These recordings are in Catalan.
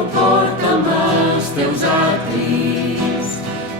Senyor, porta'm als teus atris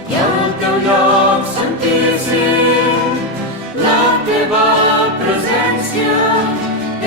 i al teu lloc santíssim. La teva presència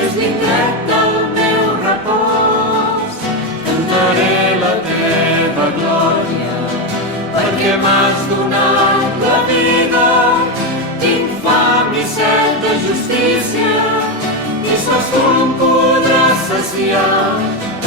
és l'indret del meu repòs. Cantaré la teva glòria perquè m'has donat la vida. Tinc fam i set de justícia i sols tu em podràs saciar.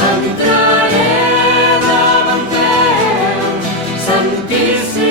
Entraré davant teu, Santíssim,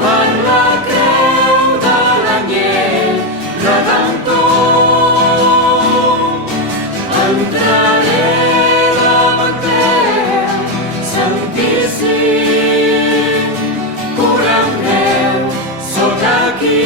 per la creu de l'anyell Redemptor. Entraré davant teu, Santíssim, corrent meu, sóc aquí,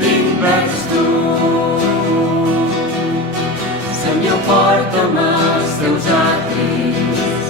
vinc vers tu. Senyor, porta'm als teus atris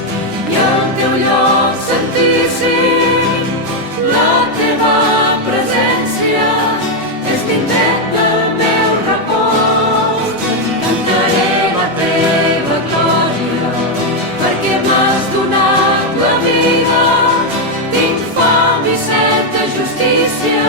i al teu lloc santíssim. La teva presència és l'indret del meu repòs. Cantaré la teva glòria perquè m'has donat la vida. Tinc fam i set de justícia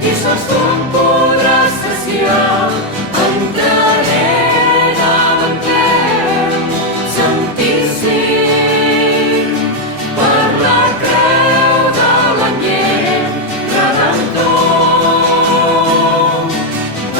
i sols tu em podràs saciar. Entraré davant teu, Santíssim, per la creu de l'anyell Redemptor.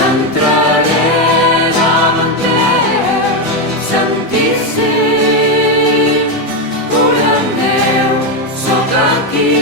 Entraré davant teu, Santíssim, corrent meu, sóc aquí,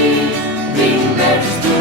vinc vers tu.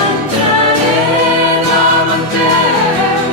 Entraré davant teu,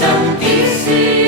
Santíssim,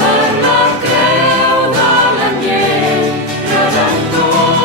per la creu de l'anyell Redemptor.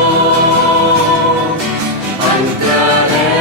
Entraré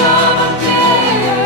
davant teu,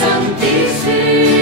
Santíssim,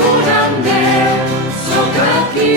corrent meu, sóc aquí,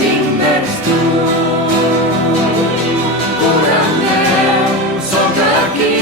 vinc vers tu. Corrent meu, sóc aquí,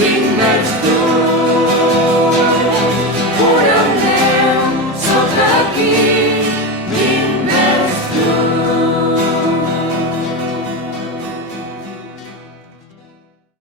vinc vers tu.